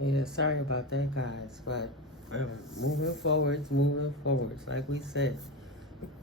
Yeah, sorry about that, guys. But moving forwards, like we said,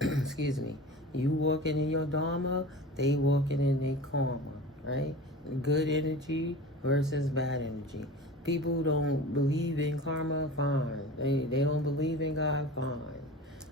excuse me, you walking in your Dharma, they walking in their karma, right? Good energy versus bad energy. People who don't believe in karma, fine. They don't believe in God, fine.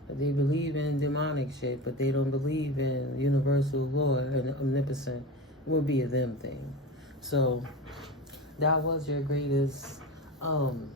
They believe in demonic shit, but they don't believe in universal law and omnipotent. It would be a them thing. So that was your greatest um,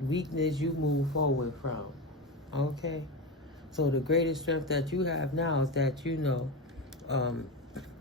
weakness you move forward from. Okay? So the greatest strength that you have now is that you know um,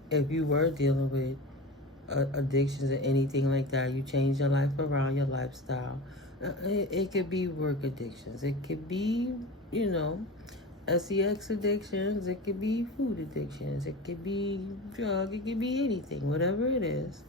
if you were dealing with addictions or anything like that, you change your life around, your lifestyle. It could be work addictions. It could be, you know, sex addictions. It could be food addictions. It could be drug. It could be anything. Whatever it is,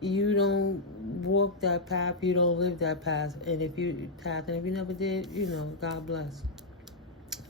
you don't walk that path. You don't live that path. And if you never did, you know, God bless.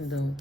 Don't.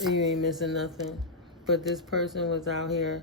You ain't missing nothing. But this person was out here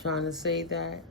trying to say that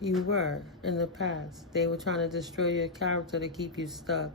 you were in the past. They were trying to destroy your character to keep you stuck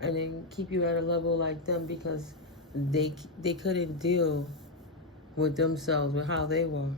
and then keep you at a level like them because they couldn't deal with themselves, with how they were,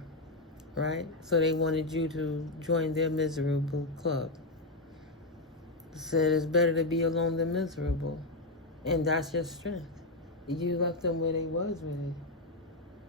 right? So they wanted you to join their miserable club. Said it's better to be alone than miserable. And that's your strength. You left them where they was really.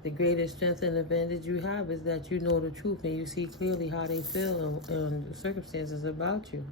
The greatest strength and advantage you have is that you know the truth and you see clearly how they feel and the circumstances about you.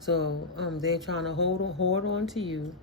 So they're trying to hoard on to you,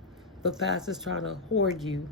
but past is trying to hoard you.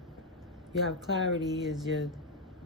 You have clarity is your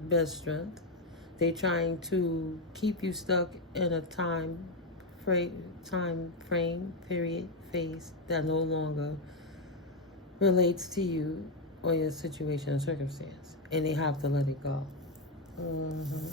best strength. They're trying to keep you stuck in a time frame period phase that no longer relates to you or your situation or circumstance, and they have to let it go. Mm-hmm.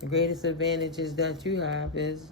The greatest advantage is that you have is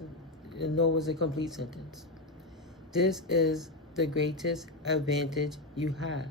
no is a complete sentence. This is the greatest advantage you have.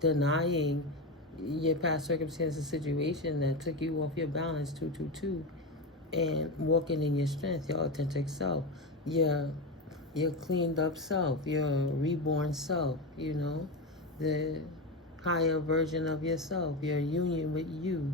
Denying your past circumstances situation that took you off your balance 222 and walking in your strength, your authentic self, your cleaned up self, your reborn self, you know, the higher version of yourself, your union with you.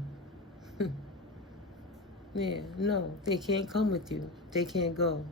Yeah, no, they can't come with you. They can't go.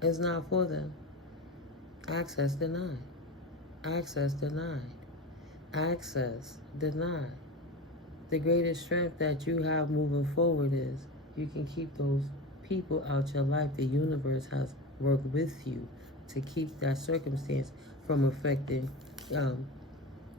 It's not for them. Access denied. Access denied. Access denied. The greatest strength that you have moving forward is you can keep those people out your life. The universe has worked with you to keep that circumstance from affecting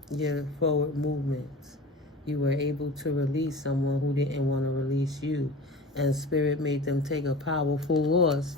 your forward movements. You were able to release someone who didn't want to release you, and spirit made them take a powerful loss,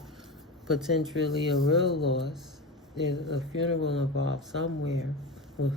potentially a real loss. There's a funeral involved somewhere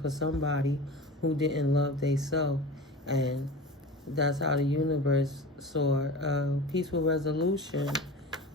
for somebody who didn't love themselves, and that's how the universe saw a peaceful resolution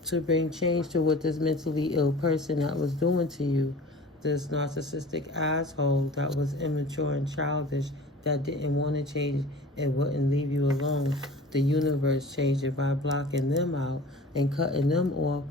to bring change to what this mentally ill person that was doing to you, this narcissistic asshole that was immature and childish, that didn't want to change and wouldn't leave you alone. The universe changed it by blocking them out and cutting them off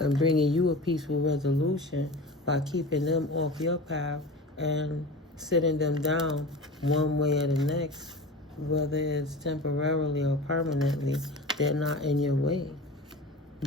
and bringing you a peaceful resolution by keeping them off your path and sitting them down one way or the next, whether it's temporarily or permanently, they're not in your way.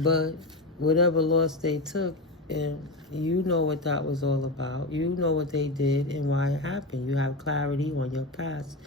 But whatever loss they took, and you know what that was all about. You know what they did and why it happened. You have clarity on your past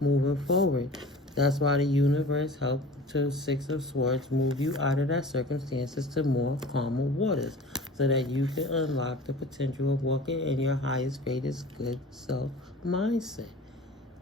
moving forward. That's why the universe helped to Six of Swords move you out of that circumstances to more calmer waters so that you can unlock the potential of walking in your highest, greatest good self mindset.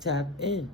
Tap in,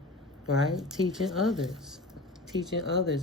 right? Teaching others,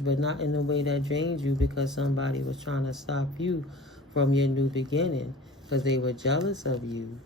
but not in a way that drains you because somebody was trying to stop you from your new beginning because they were jealous of you,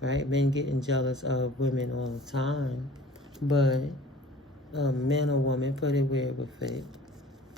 right? Men getting jealous of women all the time, but man or woman, put it where it would fit.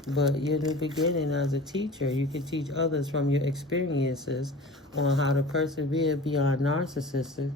But your new beginning as a teacher, you can teach others from your experiences on how to persevere beyond narcissistic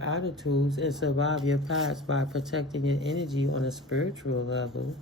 attitudes and survive your past by protecting your energy on a spiritual level,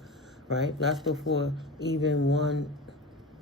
right? That's before even one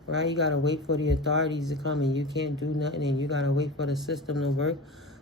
right? You got to wait for the authorities to come, and you can't do nothing, and you got to wait for the system to work.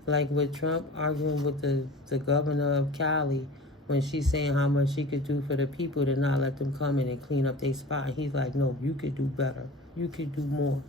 Like with Trump arguing with the governor of Cali when she's saying how much she could do for the people to not let them come in and clean up their spot. He's like, no, you could do better. You could do more,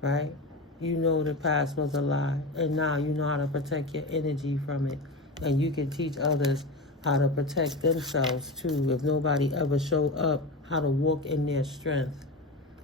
right? You know the past was a lie, and now you know how to protect your energy from it. And you can teach others how to protect themselves too. If nobody ever showed up, how to walk in their strength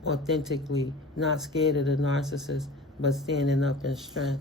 authentically, not scared of the narcissist, but standing up in strength,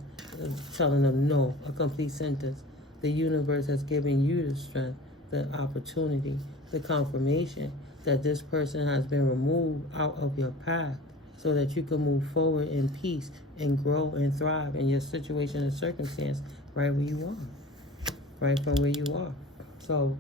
telling them no, a complete sentence. The universe has given you the strength, the opportunity, the confirmation that this person has been removed out of your path so that you can move forward in peace and grow and thrive in your situation and circumstance right where you are, right from where you are. So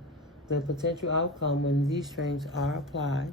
the potential outcome when these strings are applied,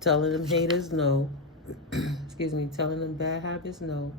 telling them haters no, telling them bad habits no,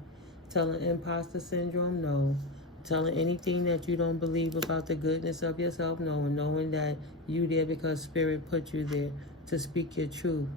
telling imposter syndrome no, telling anything that you don't believe about the goodness of yourself no, and knowing that you there because spirit put you there to speak your truth,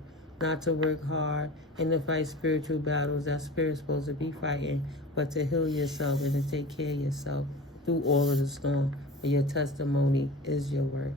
not to work hard and to fight spiritual battles that spirit's supposed to be fighting, but to heal yourself and to take care of yourself through all of the storm. And your testimony is your work.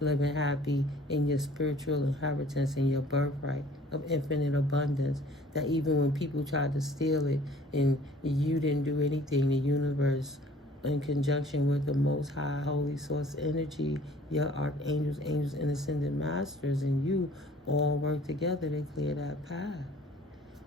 Living happy in your spiritual inheritance and your birthright of infinite abundance, that even when people tried to steal it and you didn't do anything, the universe, in conjunction with the Most High Holy Source energy, your archangels, angels, and ascended masters, and you all work together to clear that path.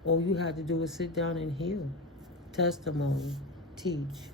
All you had to do was sit down and heal. Testimony, teach.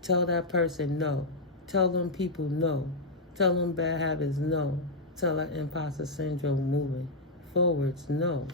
Tell that person no. Tell them people no. Tell them bad habits no. Tell that imposter syndrome moving forwards no.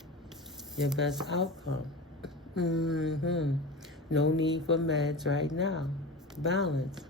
Your best outcome. No need for meds right now. Balance.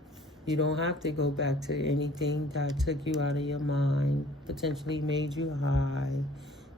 You don't have to go back to anything that took you out of your mind, potentially made you high,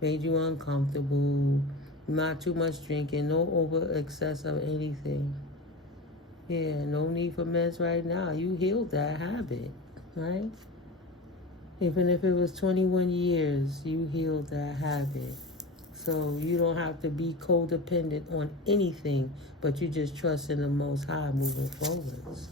made you uncomfortable, not too much drinking, no over excess of anything. Yeah, no need for meds right now. You healed that habit, right? Even if it was 21 years, you healed that habit. So you don't have to be codependent on anything, but you just trust in the Most High moving forwards.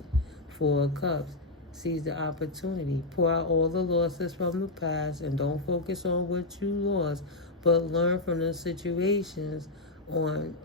4 of Cups. Seize the opportunity. Pour out all the losses from the past and don't focus on what you lost, but learn from the situations on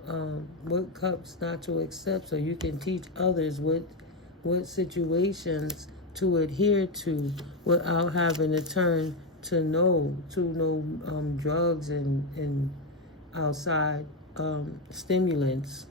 what cups not to accept so you can teach others what situations to adhere to without having to turn to no drugs and outside stimulants,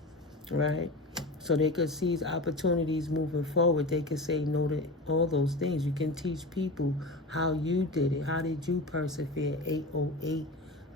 right? So they could seize opportunities moving forward. They could say no to all those things. You can teach people how you did it. How did you persevere? 808.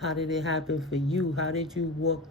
How did it happen for you? How did you walk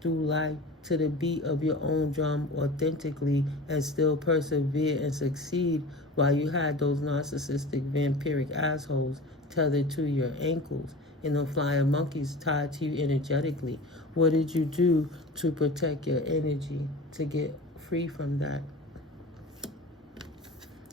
through life to the beat of your own drum authentically and still persevere and succeed while you had those narcissistic vampiric assholes tethered to your ankles and the flying monkeys tied to you energetically? What did you do to protect your energy to get free from that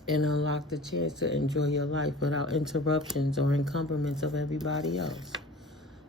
and unlock the chance to enjoy your life without interruptions or encumberments of everybody else?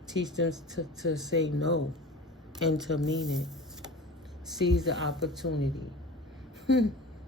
Teach them to say no and to mean it. Seize the opportunity.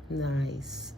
Nice.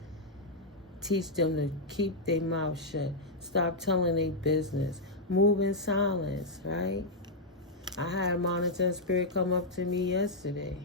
Teach them to keep their mouth shut. Stop telling their business. Move in silence, right? I had Monitor and Spirit come up to me yesterday.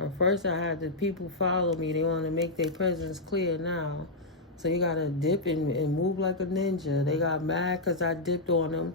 At first I had the people follow me. They want to make their presence clear now. So you got to dip and move like a ninja. They got mad because I dipped on them.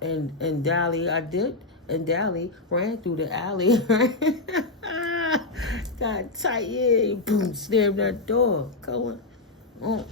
And Dally, I dipped. And Dally ran through the alley, right? Got tight, yeah. Boom, slammed that door. Come on.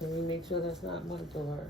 Let me make sure that's not my door.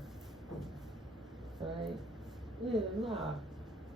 Right? Yeah, nah.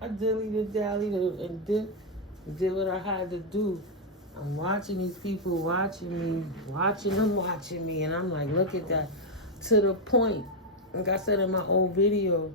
I deleted Dally and did what I had to do. I'm watching these people watching me, watching me, and I'm like, look at that. To the point, like I said in my old video,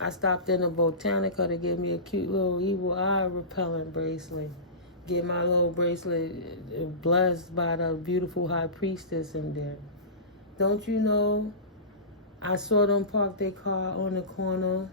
I stopped in a Botanica to get me a cute little evil eye repellent bracelet. Get my little bracelet blessed by the beautiful high priestess in there. Don't you know, I saw them park their car on the corner,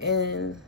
and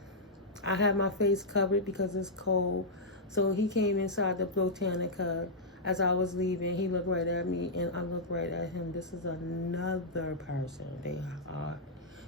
I had my face covered because it's cold. So he came inside the Botanica. As I was leaving, he looked right at me, and I looked right at him. This is another person. They are.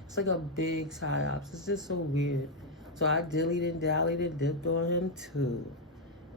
It's like a big psyops. It's just so weird. So I dillied and dallied and dipped on him too,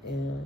and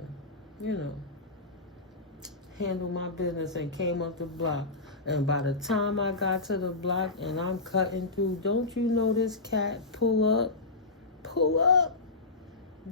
handled my business and came up the block. And by the time I got to the block and I'm cutting through, don't you know this cat pull up,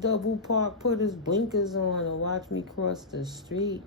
double park, put his blinkers on and watch me cross the street.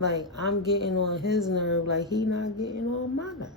Like, I'm getting on his nerve like he not getting on my nerve.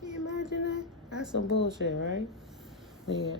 Can you imagine that? That's some bullshit, right? Yeah,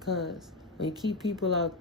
because when you keep people out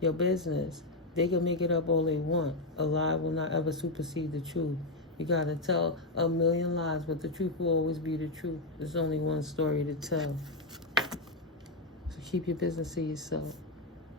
your business, they can make it up all they want. A lie will not ever supersede the truth. You got to tell a million lies, but the truth will always be the truth. There's only one story to tell. So keep your business to yourself.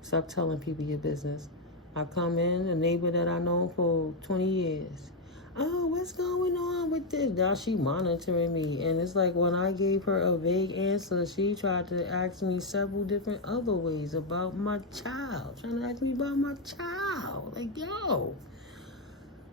Stop telling people your business. I come in, a neighbor that I know for 20 years. Oh, what's going on with this? Now she monitoring me. And it's like when I gave her a vague answer, she tried to ask me several different other ways about my child. Trying to ask me about my child. Like, yo,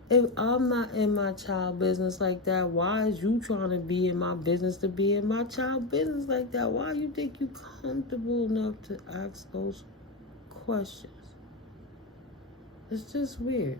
if I'm not in my child business like that, why is you trying to be in my business to be in my child business like that? Why you think you comfortable enough to ask those questions? It's just weird.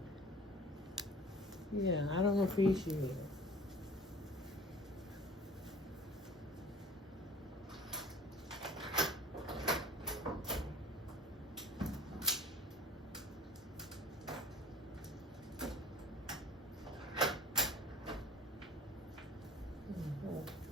Yeah, I don't appreciate it.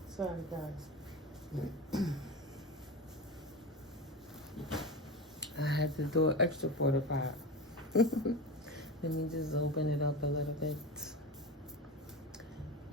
Sorry, guys. I had the door extra fortified. Let me just open it up a little bit.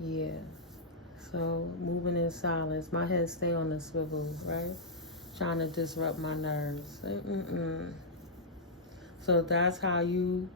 Yeah. So, moving in silence. My head stay on the swivel, right? Trying to disrupt my nerves. So that's how you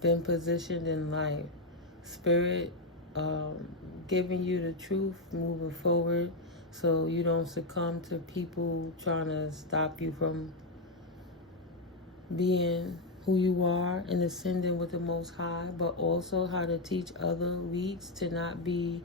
been positioned in life. Spirit giving you the truth, moving forward, so you don't succumb to people trying to stop you from being who you are and ascending with the Most High, but also how to teach other weeks to not be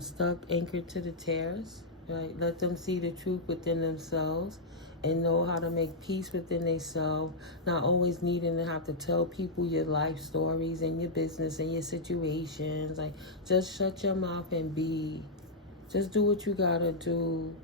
stuck, anchored to the tears. Right? Let them see the truth within themselves and know how to make peace within themselves, not always needing to have to tell people your life stories and your business and your situations. Like, just shut your mouth and be. Just do what you gotta do.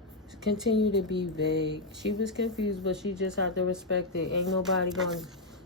Continue to be vague. She was confused, but she just had to respect it. Ain't nobody gonna...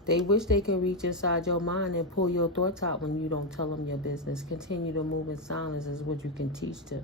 They wish they could reach inside your mind and pull your thoughts out when you don't tell them your business. Continue to move in silence is what you can teach them.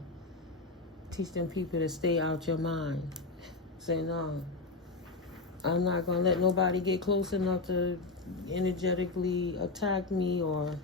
Teach them people to stay out your mind. Say, no, I'm not going to let nobody get close enough to energetically attack me or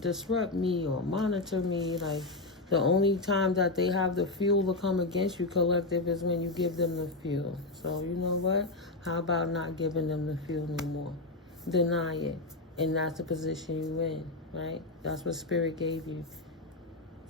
disrupt me or monitor me. Like, the only time that they have the fuel to come against you, collective, is when you give them the fuel. So, you know what? How about not giving them the fuel no more? Deny it. And that's the position you're in, right? That's what Spirit gave you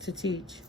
to teach.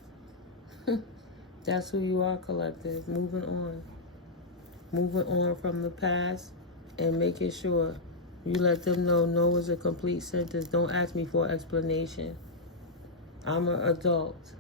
That's who you are, collective. Moving on. Moving on from the past and making sure you let them know no is a complete sentence. Don't ask me for an explanation. I'm an adult.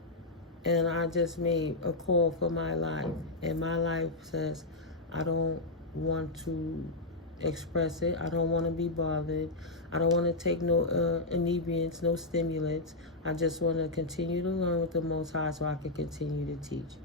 And I just made a call for my life. And my life says, I don't want to express it. I don't want to be bothered. I don't want to take no inebriants, no stimulants. I just want to continue to learn with the Most High so I can continue to teach.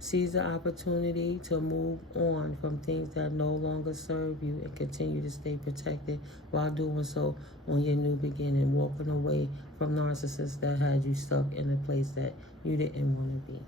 Seize the opportunity to move on from things that no longer serve you and continue to stay protected while doing so on your new beginning, walking away from narcissists that had you stuck in a place that you didn't want to be.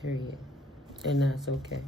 Period. And that's okay.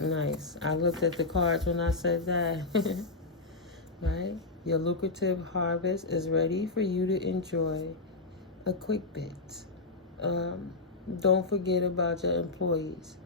Nice. I looked at the cards when I said that. Right? Your lucrative harvest is ready for you to enjoy. A quick bit. Don't forget about your employees.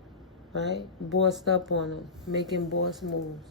Right? Bossed up on them. Making boss moves.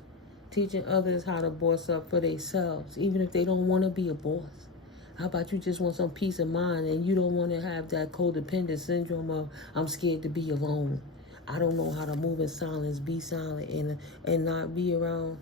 Teaching others how to boss up for themselves, even if they don't want to be a boss. How about you just want some peace of mind and you don't want to have that codependent syndrome of, I'm scared to be alone. I don't know how to move in silence, be silent, and not be around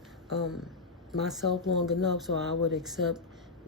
myself long enough so I would accept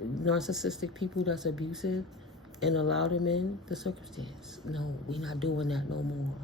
narcissistic people that's abusive and allow them in the circumstance. No, we're not doing that no more.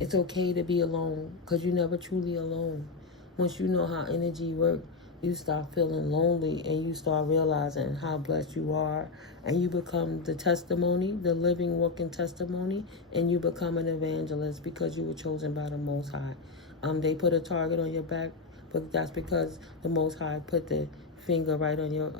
It's okay to be alone because you're never truly alone. Once you know how energy works, you start feeling lonely and you start realizing how blessed you are, and you become the testimony, the living, working testimony, and you become an evangelist because you were chosen by the Most High. They put a target on your back, but that's because the Most High put the finger right on your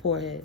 forehead,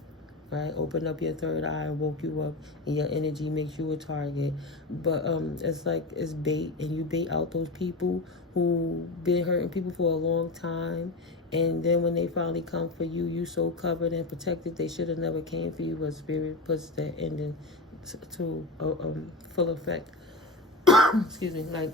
right? Open up your third eye and woke you up, and your energy makes you a target. But it's like it's bait, and you bait out those people who been hurting people for a long time, and then when they finally come for you, you so covered and protected they should have never came for you, but Spirit puts that ending to full effect. Excuse me, like,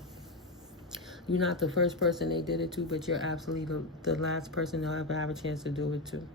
you're not the first person they did it to, but you're absolutely the last person they'll ever have a chance to do it to.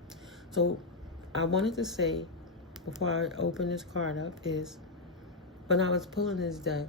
So I wanted to say, before I open this card up, is when I was pulling this deck,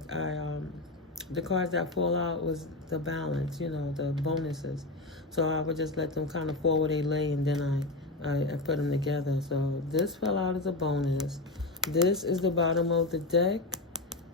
the cards that fall out was the balance, the bonuses. So I would just let them kind of fall where they lay, and then I put them together. So this fell out as a bonus. This is the bottom of the deck.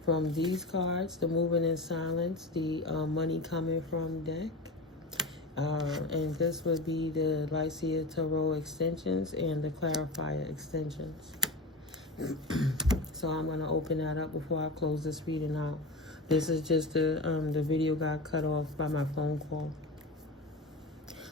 From these cards, the moving in silence, the money coming from deck. And this would be the Lycia Tarot extensions and the Clarifier extensions. So I'm going to open that up before I close this reading out. This is just the video got cut off by my phone call.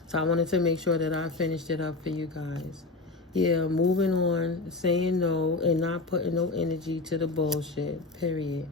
So I wanted to make sure that I finished it up for you guys. Yeah, moving on, saying no, and not putting no energy to the bullshit, period.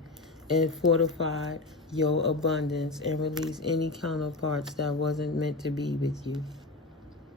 And fortified your abundance and release any counterparts that wasn't meant to be with you.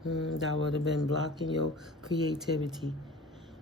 That would have been blocking your creativity,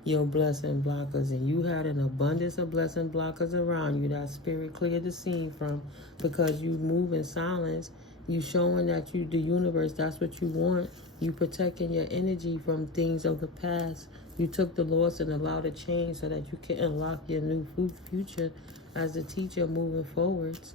your blessing blockers. And you had an abundance of blessing blockers around you that Spirit cleared the scene from, because you move in silence. You showing that the universe, that's what you want. You protecting your energy from things of the past. You took the loss and allowed a change so that you can unlock your new future as a teacher moving forwards,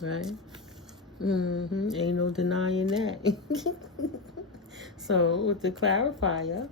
right? Ain't no denying that. So with the clarifier,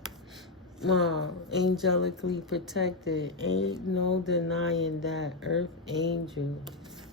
angelically protected, ain't no denying that. Earth angel,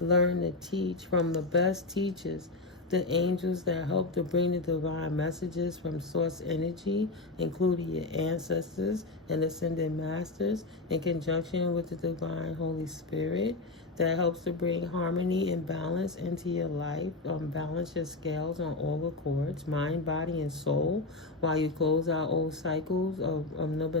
learn to teach from the best teachers. The angels that help to bring the divine messages from source energy, including your ancestors and ascended masters, in conjunction with the divine Holy Spirit, that helps to bring harmony and balance into your life. Balance your scales on all the chords, mind, body, and soul, while you close out old cycles of number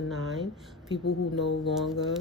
9, people who no longer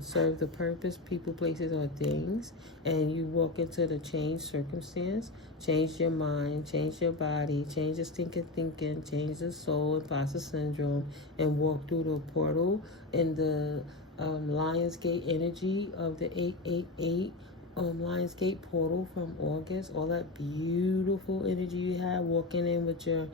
serve the purpose, people, places, or things, and you walk into the changed circumstance. Change your mind, change your body, change the stinking thinking, change the soul, imposter syndrome, and walk through the portal in the Lionsgate energy of the 888 Lionsgate portal from August. All that beautiful energy you have, walking in with your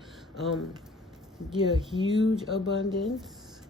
huge abundance.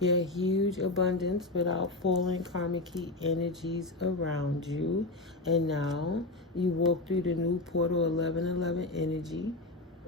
Your huge abundance without falling karmic energies around you. And now you walk through the new portal 1111 energy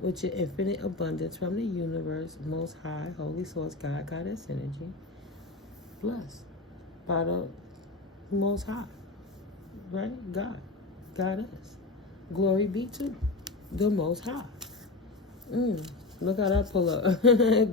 with your infinite abundance from the universe, Most High, Holy Source, God, Goddess energy. Blessed by the Most High, right? God, Goddess. Glory be to the Most High. Look how that pull up.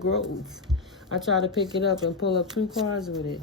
Growth. I try to pick it up and pull up 2 cards with it.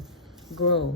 Growth.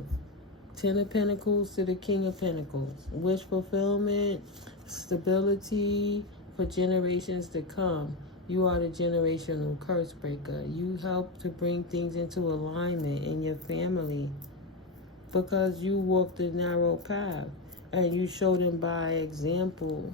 10 of Pentacles to the King of Pentacles. Wish fulfillment, stability for generations to come. You are the generational curse breaker. You help to bring things into alignment in your family because you walk the narrow path and you show them by example.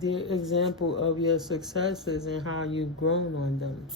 The example of your successes and how you've grown on them.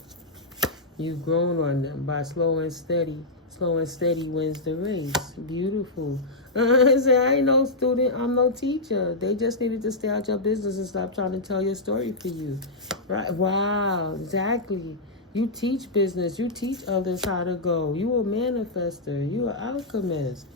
You've grown on them by slow and steady. Slow and steady wins the race. Beautiful. I say, I ain't no student, I'm no teacher. They just needed to stay out your business and stop trying to tell your story for you. Right? Wow, exactly. You teach business. You teach others how to go. You a manifester. You an alchemist.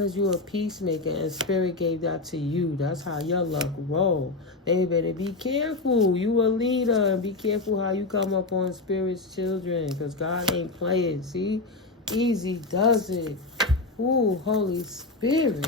Because you're a peacemaker and Spirit gave that to you. That's how your luck roll. They better be careful. You a leader. And be careful how you come up on Spirit's children. Because God ain't playing. See? Easy does it. Ooh, Holy Spirit.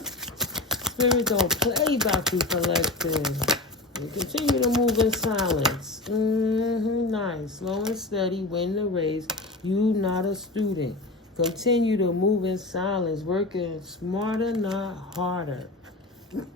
Spirit don't play about you, collective. You continue to move in silence. Nice. Slow and steady. Win the race. You not a student. Continue to move in silence. Working smarter, not harder.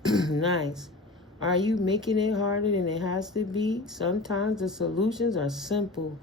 Nice. Are you making it harder than it has to be? Sometimes the solutions are simple.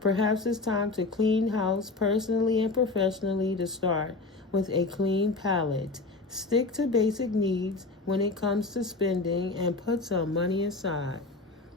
Perhaps it's time to clean house personally and professionally to start with a clean palette. Stick to basic needs when it comes to spending and put some money aside.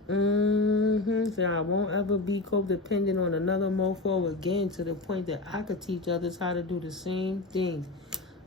So I won't ever be codependent on another mofo again to the point that I could teach others how to do the same thing.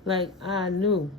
Like I knew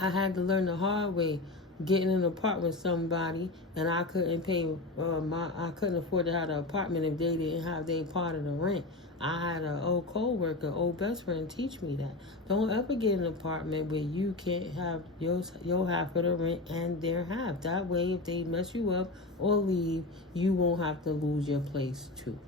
I had to learn the hard way. Getting an apartment with somebody and I couldn't pay I couldn't afford to have the apartment if they didn't have their part of the rent. I had an old co-worker, old best friend teach me that. Don't ever get an apartment where you can't have your half of the rent and their half. That way if they mess you up or leave, you won't have to lose your place too.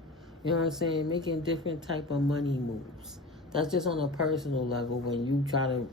You know what I'm saying? Making different type of money moves. That's just on a personal level when you try to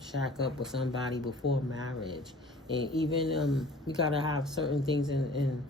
shack up with somebody before marriage. And even you gotta have certain things in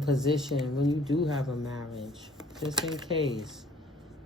position when you do have a marriage, just in case,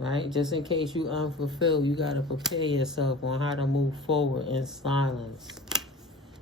right? Just in case you unfulfilled, you gotta prepare yourself on how to move forward in silence.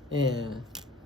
Yeah.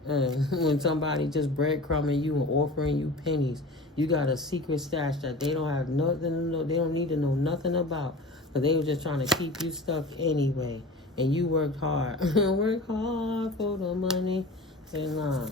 When somebody just breadcrumbing you and offering you pennies, you got a secret stash that they don't have nothing to know. They don't need to know nothing about, but they were just trying to keep you stuck anyway. And you worked hard. Work hard for the money. And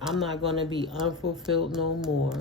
I'm not going to be unfulfilled no more.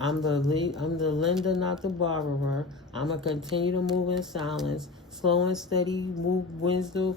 I'm the lender, not the borrower. I'm going to continue to move in silence. Slow and steady move wins the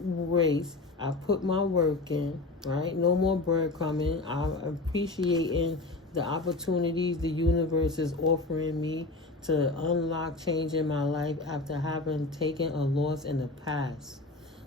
race. I put my work in, right? No more breadcrumbing. I'm appreciating the opportunities the universe is offering me to unlock change in my life after having taken a loss in the past.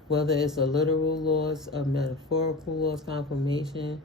Whether it's a literal loss, a metaphorical loss, confirmation,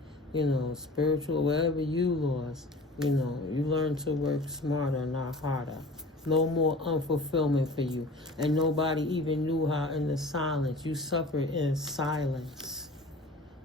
spiritual, whatever you lost, you learn to work smarter, not harder. No more unfulfillment for you. And nobody even knew how in the silence. You suffered in silence.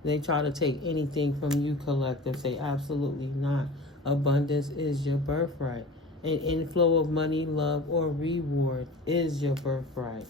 They try to take anything from you, collective. Say absolutely not. Abundance is your birthright. An inflow of money, love, or reward is your birthright.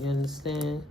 You understand?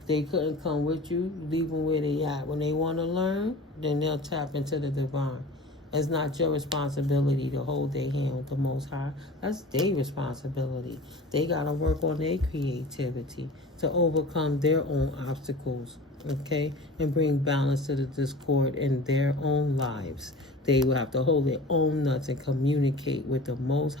They couldn't come with you, leave them where they at. When they want to learn, then they'll tap into the divine. It's not your responsibility to hold their hand with the Most High. That's their responsibility. They got to work on their creativity to overcome their own obstacles, okay? And bring balance to the discord in their own lives. They will have to hold their own nuts and communicate with the Most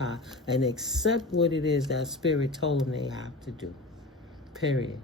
High and accept what it is that Spirit told them they have to do. Period.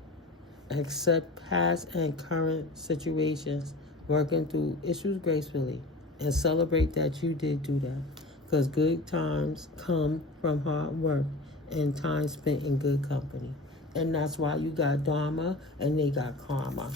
Accept past and current situations, working through issues gracefully, and celebrate that you did do that. Because good times come from hard work and time spent in good company. And that's why you got Dharma and they got karma.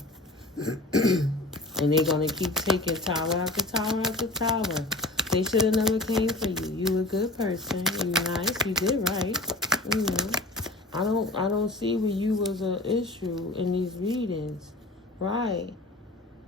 And they're going to keep taking tower after tower after tower. They should have never came for you. You a good person. You nice. You did right. I don't see where you was an issue in these readings. Right.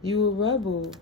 You a rebel.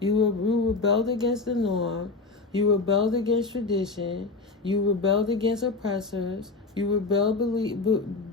You rebelled against the norm. You rebelled against tradition. You rebelled against oppressors. You rebelled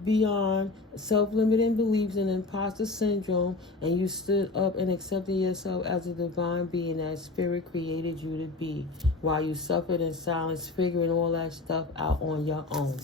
beyond self-limiting beliefs and imposter syndrome, and you stood up and accepted yourself as a divine being that Spirit created you to be, while you suffered in silence, figuring all that stuff out on your own.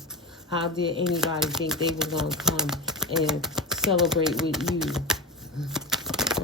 How did anybody think they was going to come and celebrate with you,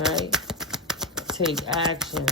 right? Take action,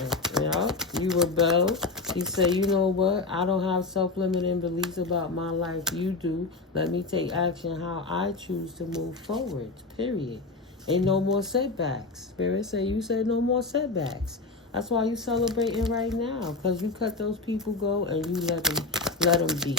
You rebel. You say, you know what? I don't have self-limiting beliefs about my life. You do. Let me take action how I choose to move forward, period. Ain't no more setbacks. Spirit say, you said no more setbacks. That's why you celebrating right now, because you cut those people go and you let them be.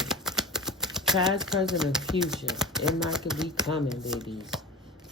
Past, present, and future. It might could be coming, babies.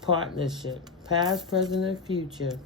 partnership. Past, present, and future.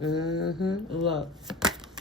Look.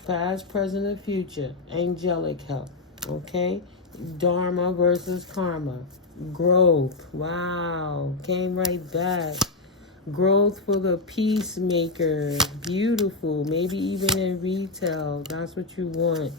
Past, present, and future. Angelic help. Okay? Dharma versus karma. Growth. Wow. Came right back. Growth for the peacemaker. Beautiful. Maybe even in retail. That's what you want.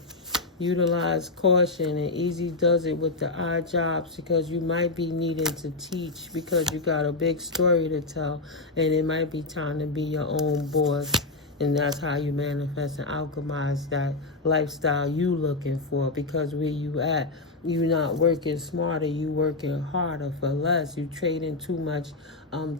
Utilize caution, and easy does it with the odd jobs because you might be needing to teach because you got a big story to tell, and it might be time to be your own boss. And that's how you manifest and alchemize that lifestyle you looking for, because where you at, you not working smarter, you working harder for less. You trading too much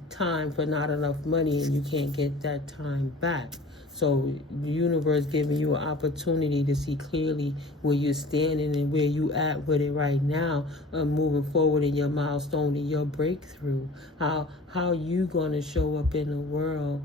time for not enough money, and you can't get that time back. So the universe giving you an opportunity to see clearly where you're standing and where you at with it right now, moving forward in your milestone and your breakthrough. How you gonna show up in the world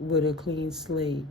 with a clean slate.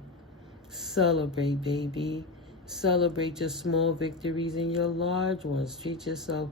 Celebrate, baby. Celebrate your small victories and your large ones. Treat yourself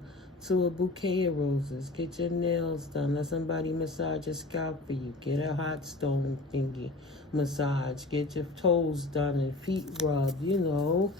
to a bouquet of roses. Get your nails done. Let somebody massage your scalp for you. Get a hot stone thingy massage. Get your toes done and feet rubbed, you know.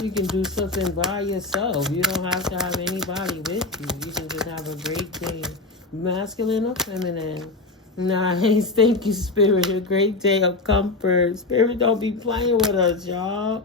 You can do something by yourself. You don't have to have anybody with you. You can just have a great day. Masculine or feminine. Nice. Thank you, Spirit. A great day of comfort. Spirit, don't be playing with us, y'all.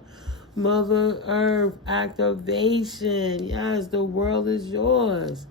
Mother Earth activation. Yes, the world is yours.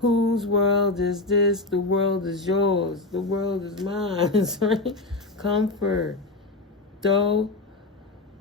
Whose world is this? The world is yours. The world is mine. Right? Comfort. Though,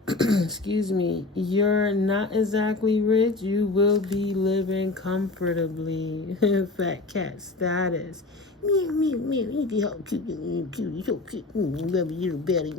excuse me, you're not exactly rich, you will be living comfortably. Fat cat status. Meow, meow, meow. You so cute. You so cute. Love your belly.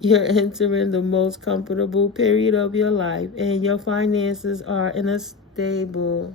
You're entering the most comfortable period of your life, and your finances are in a stable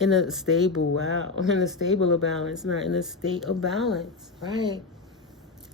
of balance, not in a state of balance, right?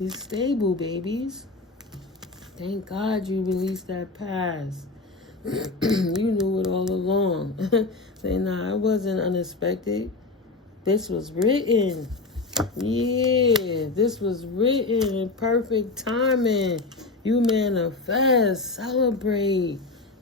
You're stable, babies. Thank God you released that past. You knew it all along. Say, nah, it wasn't unexpected. This was written. Yeah, this was written in perfect timing. You manifest, celebrate.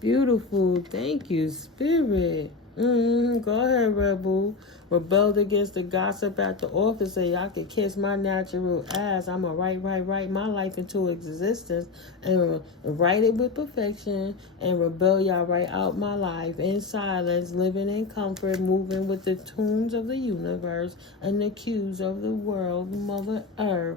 Beautiful. Thank you, Spirit. Go ahead, Rebel. Rebelled against the gossip at the office. Say, I could kiss my natural ass. I'm going to write my life into existence and write it with perfection and rebel y'all right out my life in silence, living in comfort, moving with the tunes of the universe and the cues of the world, Mother Earth.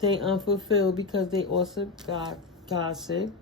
They unfulfilled because they also got gossip.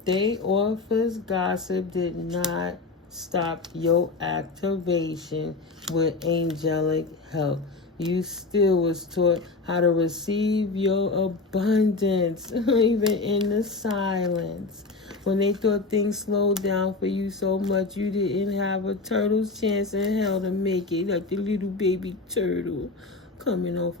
They authors gossip did not stop your activation with angelic help. You still was taught how to receive your abundance, even in the silence. When they thought things slowed down for you so much, you didn't have a turtle's chance in hell to make it, like the little baby turtle coming off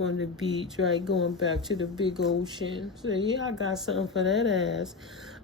on the beach, right? Going back to the big ocean. So, yeah, I got something for that ass.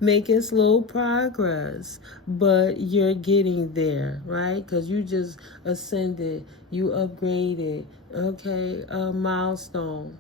Making slow progress, but you're getting there, right? Because you just ascended, you upgraded, okay? Milestone,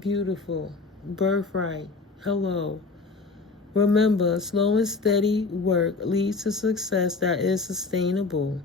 beautiful, birthright, hello. Remember, slow and steady work leads to success that is sustainable.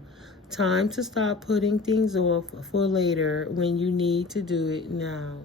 Time to stop putting things off for later when you need to do it now.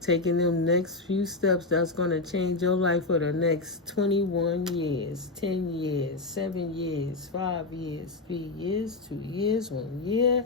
Taking them next few steps that's going to change your life for the next 21 years, 10 years, 7 years, 5 years, 3 years, 2 years, 1 year.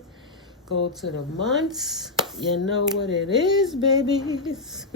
Go to the months. You know what it is, babies.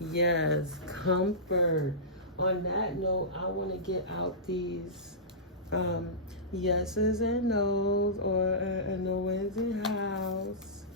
Yes, comfort. On that note, I want to get out these yeses and nos, or no wins in house.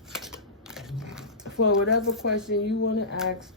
For whatever question you want to ask,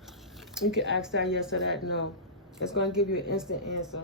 you can ask that yes or that no. It's going to give you an instant answer.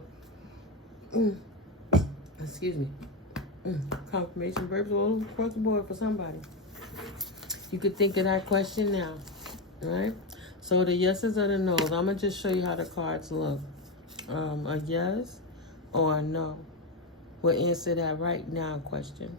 Excuse me. Confirmation verbs all across the board for somebody. You could think of that question now. All right? So the yeses or the nos. I'm going to just show you how the cards look. A yes or a no. will answer that right now question.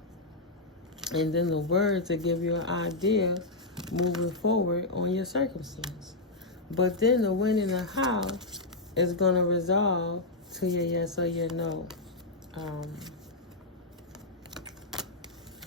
And then the words will give you an idea moving forward on your circumstance. But then the when and the how is going to resolve to your yes or your no.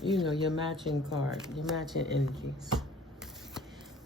Your matching card, your matching energies.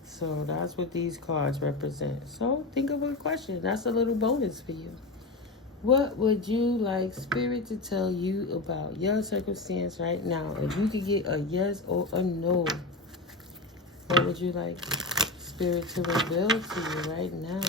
So that's what these cards represent. So think of a question. That's a little bonus for you. What would you like Spirit to tell you about your circumstance right now? If you could get a yes or a no, what would you like Spirit to reveal to you right now?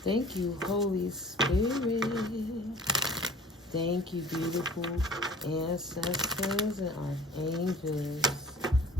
Thank you, Holy Spirit. Thank you, beautiful ancestors and archangels.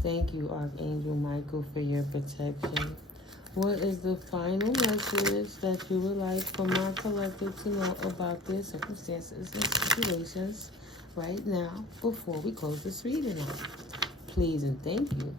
Thank you, Archangel Michael, for your protection. What is the final message that you would like for my collective to know about their circumstances and situations right now before we close this reading out? Please and thank you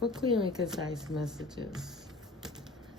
for clear and concise messages.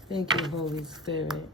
Thank you, Holy Spirit.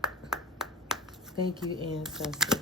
Thank you, ancestors.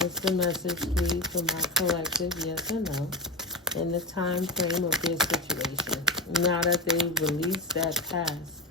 What's the message, please, for my collective, yes or no, in the time frame of their situation? Now that they've released that past,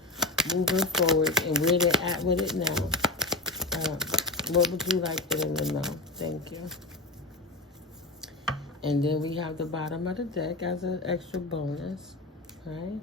moving forward, and where they're at with it now, what would you like for them to know? Thank you. And then we have the bottom of the deck as an extra bonus, right?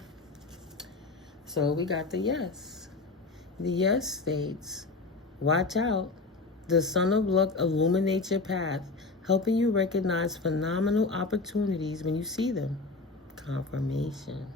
So we got the yes. The yes states, watch out. The sun of luck illuminates your path, helping you recognize phenomenal opportunities when you see them. Confirmation.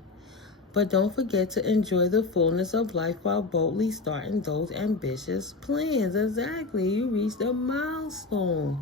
But don't forget to enjoy the fullness of life while boldly starting those ambitious plans. Exactly. You reached a milestone.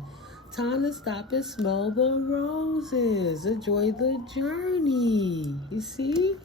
Time to stop and smell the roses. Enjoy the journey. You see?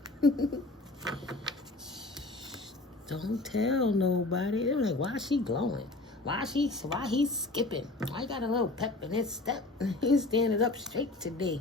Don't tell nobody. They're like, why is she glowing? Why he's skipping? Why got a little pep in his step? He's standing up straight today.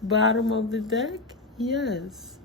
Bottom of the deck, yes.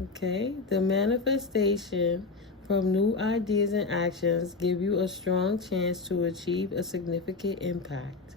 Okay, the manifestation from new ideas and actions give you a strong chance to achieve a significant impact.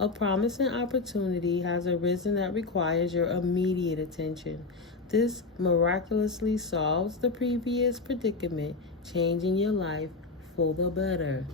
A promising opportunity has arisen that requires your immediate attention. This miraculously solves the previous predicament, changing your life for the better.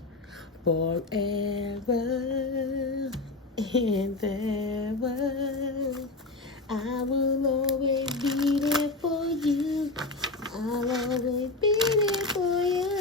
Forever and ever, I will always be there for you. I'll always be there for you.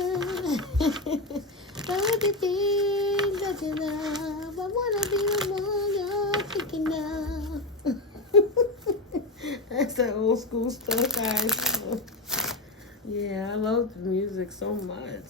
Everything that you love, I wanna be the one you're thinking of. That's that old school stuff, guys. Yeah, I love the music so much.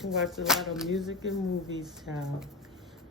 I watch a lot of music and movies, child.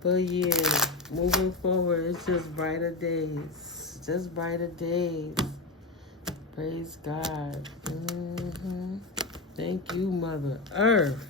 But yeah, moving forward, it's just brighter days. Just brighter days. Praise God. Thank you, Mother Earth.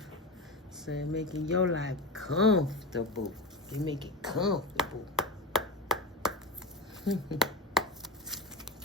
Saying making your life comfortable. You make it comfortable.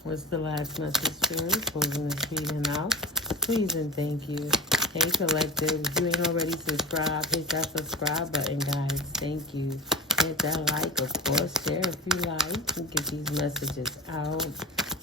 What's the last message, Spirit? Closing this reading out. Please and thank you. Hey, collective, if you ain't already subscribed, hit that subscribe button, guys. Thank you. Hit that like, of course. Share if you like. And get these messages out.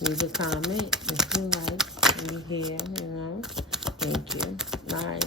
Leave a comment if you like. And you hear, Thank you. All right.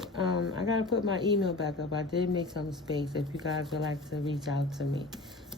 I got to put my email back up. I did make some space if you guys would like to reach out to me.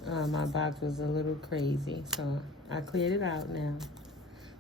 My box was a little crazy, so I cleared it out now.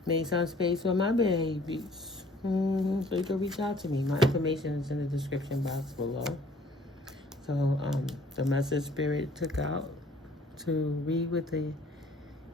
Made some space for my babies. So you can reach out to me. My information is in the description box below. So the message Spirit took out to read with the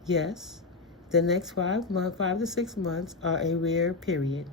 yes. The next 5 to 6 months are a rare period.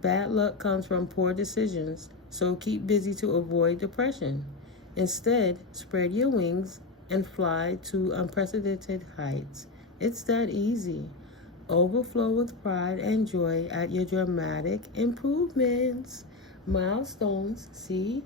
Bad luck comes from poor decisions, so keep busy to avoid depression. Instead, spread your wings and fly to unprecedented heights. It's that easy. Overflow with pride and joy at your dramatic improvements. Milestones, see?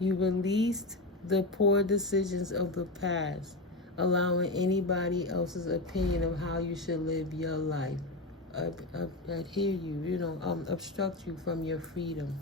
You released the poor decisions of the past, allowing anybody else's opinion of how you should live your life. Adhere you, obstruct you from your freedom.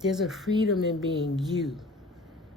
There's a freedom in being you.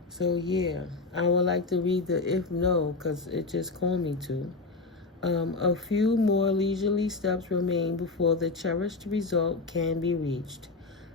So yeah, I would like to read the if no, because it just called me to. A few more leisurely steps remain before the cherished result can be reached.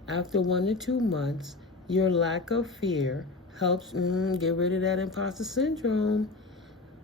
After 1 to 2 months, your lack of fear helps get rid of that imposter syndrome.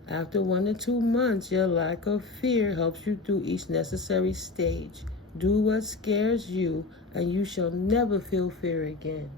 After 1 to 2 months, your lack of fear helps you through each necessary stage. Do what scares you, and you shall never feel fear again.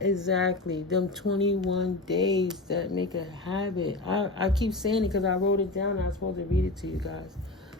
Exactly. Them 21 days that make a habit. I keep saying it because I wrote it down. I was supposed to read it to you guys.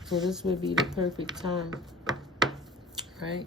So this would be the perfect time. Right?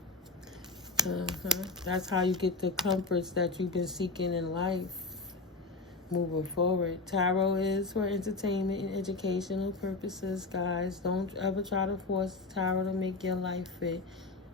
That's how you get the comforts that you've been seeking in life. Moving forward. Tarot is for entertainment and educational purposes, guys. Don't ever try to force tarot to make your life fit.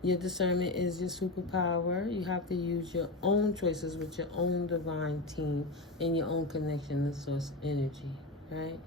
Your discernment is your superpower. You have to use your own choices with your own divine team and your own connection to source energy, right?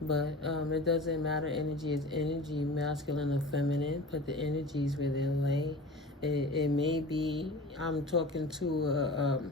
But it doesn't matter. Energy is energy, masculine or feminine. Put the energies where they lay. It may be I'm talking to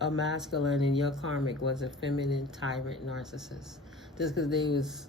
a masculine and your karmic was a feminine tyrant narcissist. Just because they was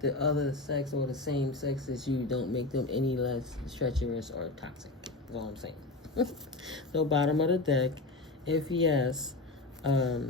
the other sex or the same sex as you don't make them any less treacherous or toxic. That's all I'm saying. So bottom of the deck, if yes, a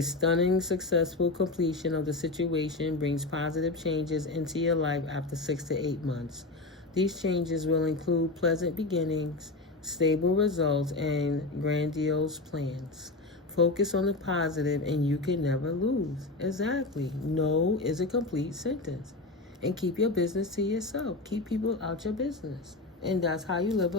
stunning, successful completion of the situation brings positive changes into your life after 6 to 8 months. These changes will include pleasant beginnings, stable results, and grandiose plans. Focus on the positive and you can never lose. Exactly. No is a complete sentence. And keep your business to yourself. Keep people out your business. And that's how you live a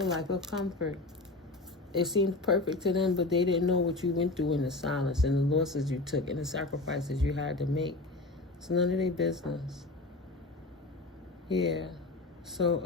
life of comfort. It seemed perfect to them, but they didn't know what you went through in the silence and the losses you took and the sacrifices you had to make. It's none of their business. Yeah. So,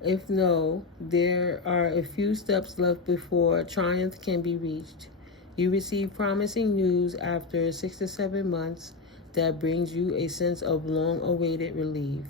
if no, there are a few steps left before triumph can be reached. You receive promising news after 6 to 7 months that brings you a sense of long-awaited relief.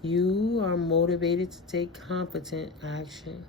You are motivated to take competent action.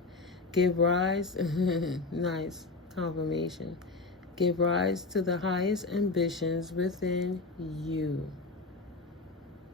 Give rise, nice confirmation. Give rise to the highest ambitions within you.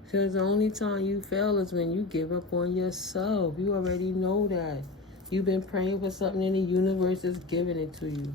Because the only time you fail is when you give up on yourself. You already know that. You've been praying for something and the universe is giving it to you.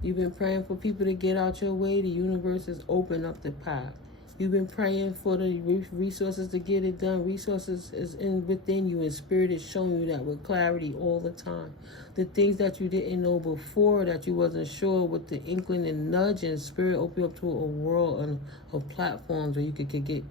You've been praying for people to get out your way. The universe has opened up the path. You've been praying for the resources to get it done. Resources is within you, and Spirit is showing you that with clarity all the time. The things that you didn't know before, that you wasn't sure, with the inkling and nudge, and Spirit opened up to a world of platforms where you could get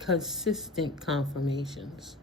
consistent confirmations,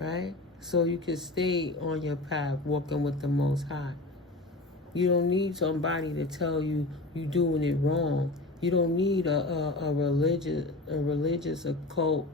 right? So you can stay on your path, walking with the Most High. You don't need somebody to tell you you're doing it wrong. You don't need a religious occult,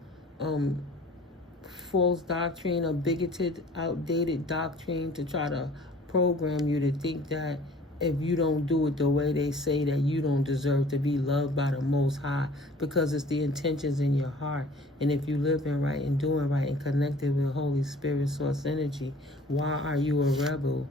false doctrine, a bigoted, outdated doctrine to try to program you to think that if you don't do it the way they say, that you don't deserve to be loved by the Most High, because it's the intentions in your heart. And if you living right and doing right and connected with Holy Spirit source energy, why are you a rebel?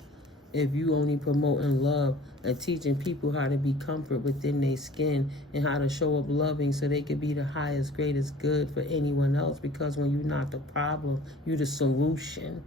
If you only promoting love and teaching people how to be comfort within their skin and how to show up loving so they could be the highest, greatest good for anyone else, because when you're not the problem, you're the solution.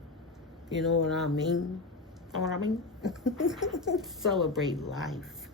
You know what I mean? Know what I mean? Celebrate life.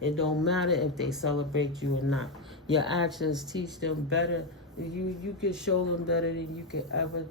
It don't matter if they celebrate you or not. Your actions teach them better. You can show them better than you could ever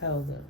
tell them.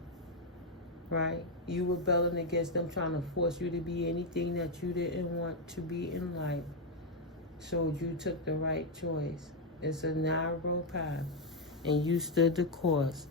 Right? You rebelling against them trying to force you to be anything that you didn't want to be in life. So you took the right choice. It's a narrow path. And you stood the course.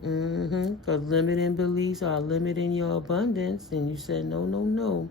Because limiting beliefs are limiting your abundance. And you said, no, no, no.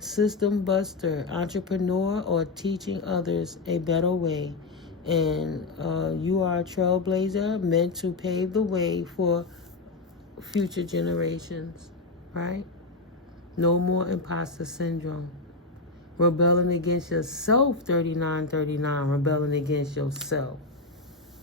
System buster, entrepreneur, or teaching others a better way. And you are a trailblazer meant to pave the way for future generations, right? No more imposter syndrome. Rebelling against yourself, 3939, rebelling against yourself.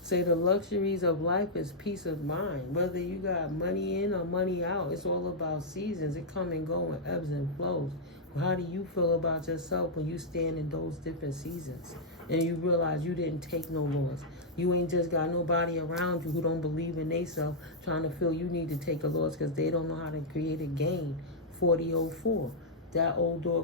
Say the luxuries of life is peace of mind. Whether you got money in or money out, it's all about seasons. It come and go in ebbs and flows. How do you feel about yourself when you stand in those different seasons and you realize you didn't take no loss? You ain't just got nobody around you who don't believe in themselves trying to feel you need to take a loss because they don't know how to create a gain. 4004. That old door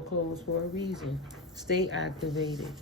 closed for a reason. Stay activated.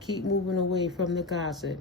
Keep moving away from the gossip.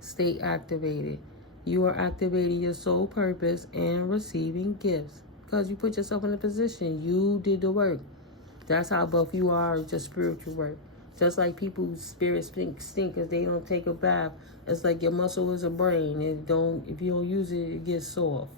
Stay activated. You are activating your soul purpose and receiving gifts because you put yourself in a position. You did the work. That's how both you are just spiritual work. Just like people whose spirits stink because they don't take a bath. It's like your muscle is a brain. If you don't use it, it gets soft.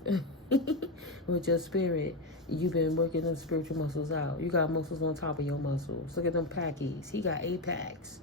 With your spirit, you've been working them spiritual muscles out. You got muscles on top of your muscles. Look at them packies. He got 8 packs.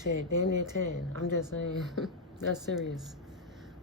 Shit, damn near 10. I'm just saying. That's serious.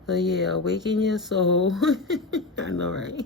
So yeah, awaken your soul. I know, right?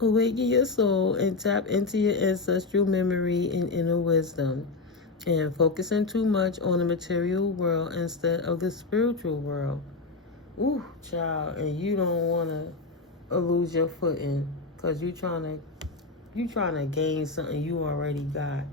Awaken your soul and tap into your ancestral memory and inner wisdom. And focusing too much on the material world instead of the spiritual world. Ooh, child, and you don't want to lose your footing because you trying to gain something you already got.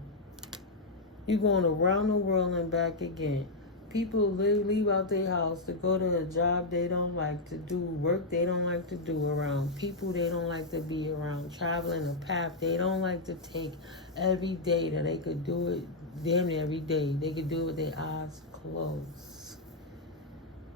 You going around the world and back again. People leave out their house to go to a job they don't like to do, work they don't like to do around, people they don't like to be around, traveling a path they don't like to take every day that they could do it damn near every day. They could do it with their eyes closed.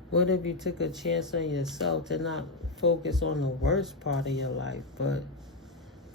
What if you took a chance on yourself to not focus on the worst part of your life, but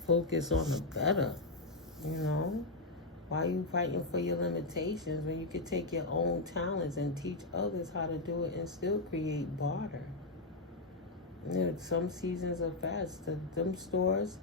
focus on the better, you know? Why are you fighting for your limitations when you could take your own talents and teach others how to do it and still create barter? You know, some seasons are fast. Them stores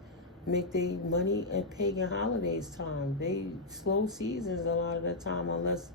make their money at pagan holidays time. They slow seasons a lot of the time unless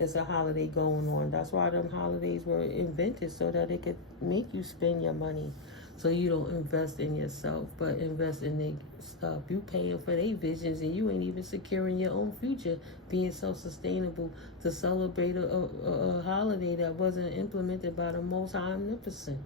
it's a holiday going on. That's why them holidays were invented, so that it could make you spend your money. So you don't invest in yourself, but invest in their stuff. You paying for their visions and you ain't even securing your own future, being self-sustainable to celebrate a holiday that wasn't implemented by the Most High Omnipotent.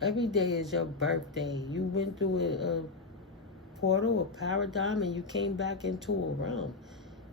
Every day is your birthday. You went through a portal, a paradigm, and you came back into a realm.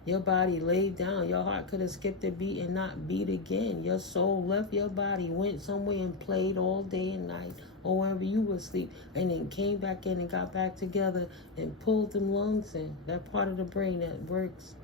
Your body laid down. Your heart could have skipped a beat and not beat again. Your soul left your body, went somewhere and played all day and night, or wherever you were asleep, and then came back in and got back together and pulled them lungs in. That part of the brain that works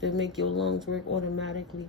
to make your lungs work automatically.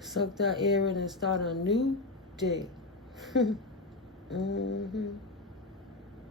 Suck that air in and start a new day. You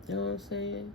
know what I'm saying?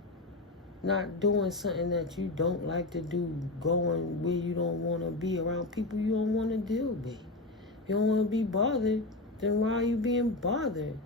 Not doing something that you don't like to do, going where you don't want to be, around people you don't want to deal with. If you don't want to be bothered, then why are you being bothered?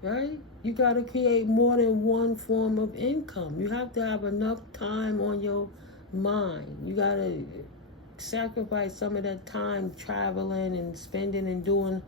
Right? You got to create more than one form of income. You have to have enough time on your mind. You got to sacrifice some of that time traveling and spending and doing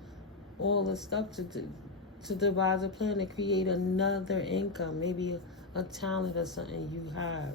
all the stuff to devise a plan to create another income, maybe a talent or something you have,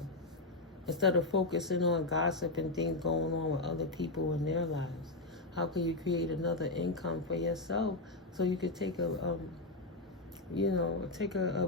instead of focusing on gossip and things going on with other people in their lives. How can you create another income for yourself so you could take a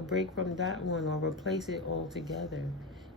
break from that one or replace it altogether?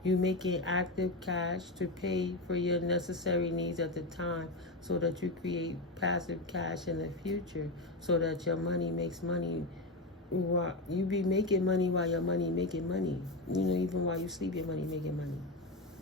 You making active cash to pay for your necessary needs at the time so that you create passive cash in the future so that your money makes money. You be making money while your money making money. You know, even while you sleep, your money making money.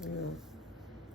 You know,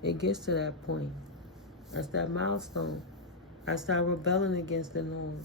it gets to that point. That's that milestone. That's that rebelling against the norm.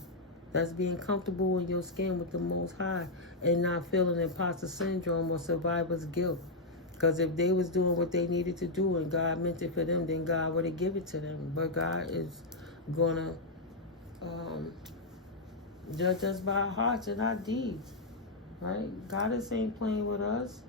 That's being comfortable in your skin with the Most High and not feeling imposter syndrome or survivor's guilt. Because if they was doing what they needed to do and God meant it for them, then God would have given it to them. But God is going to judge us by our hearts and our deeds. Right? God is ain't playing with us.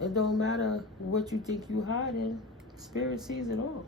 It don't matter what you think you hiding. Spirit sees it all.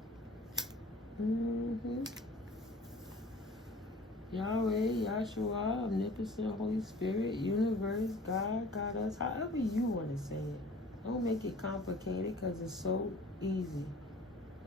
Yahweh, Yahshua, Omnipotent, Holy Spirit, Universe, God, us, however you want to say it. Don't make it complicated because it's so easy.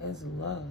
It's love.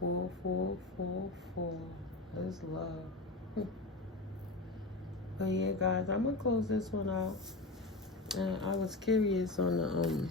44444. That's love. But yeah, guys, I'm gonna close this one out. I was curious on the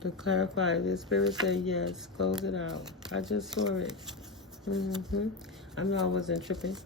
to clarify. The spirit said yes, close it out. I just saw it. I know I wasn't tripping.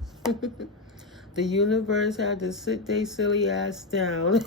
The universe had to sit their silly ass down.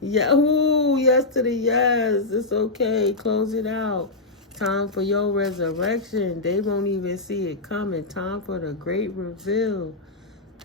Yeah, ooh, yes to the yes. It's okay. Close it out. Time for your resurrection. They won't even see it coming. Time for the great reveal.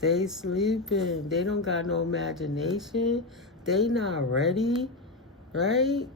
They sleeping. They don't got no imagination. They not ready. Right?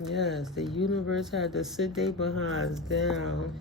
Yes, the universe had to sit their behinds down.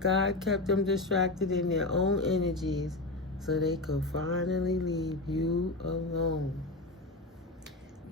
God kept them distracted in their own energies so they could finally leave you alone.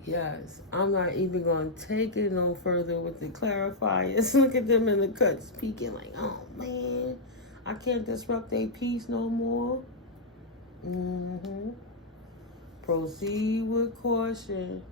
Yes, I'm not even going to take it no further with the clarifiers. Look at them in the cut speaking like, oh man, I can't disrupt their peace no more. Proceed with caution.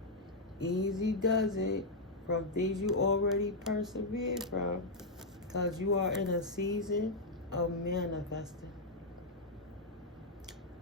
Easy does it from things you already persevered from, because you are in a season of manifesting.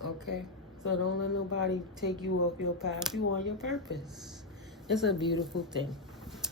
Okay? So don't let nobody take you off your path. You on your purpose. It's a beautiful thing.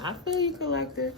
I feel you, collector.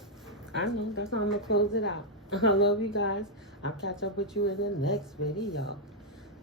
I know. That's how I'm going to close it out. I love you guys. I'll catch up with you in the next video.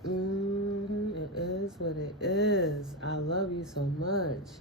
It is what it is. I love you so much.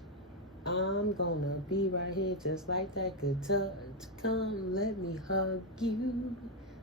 I'm gonna be right here just like that good touch. Come, let me hug you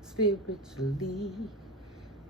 spiritually.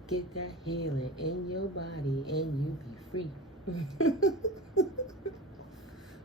Get that healing in your body and you be free.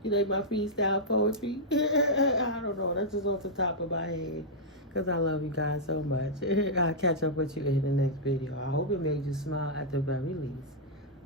You like my freestyle poetry? I don't know. That's just off the top of my head. Because I love you guys so much. I'll catch up with you in the next video. I hope it made you smile at the very least.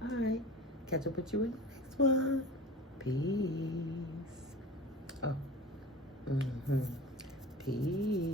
Alright. Catch up with you in the next one. Peace. Oh. Peace.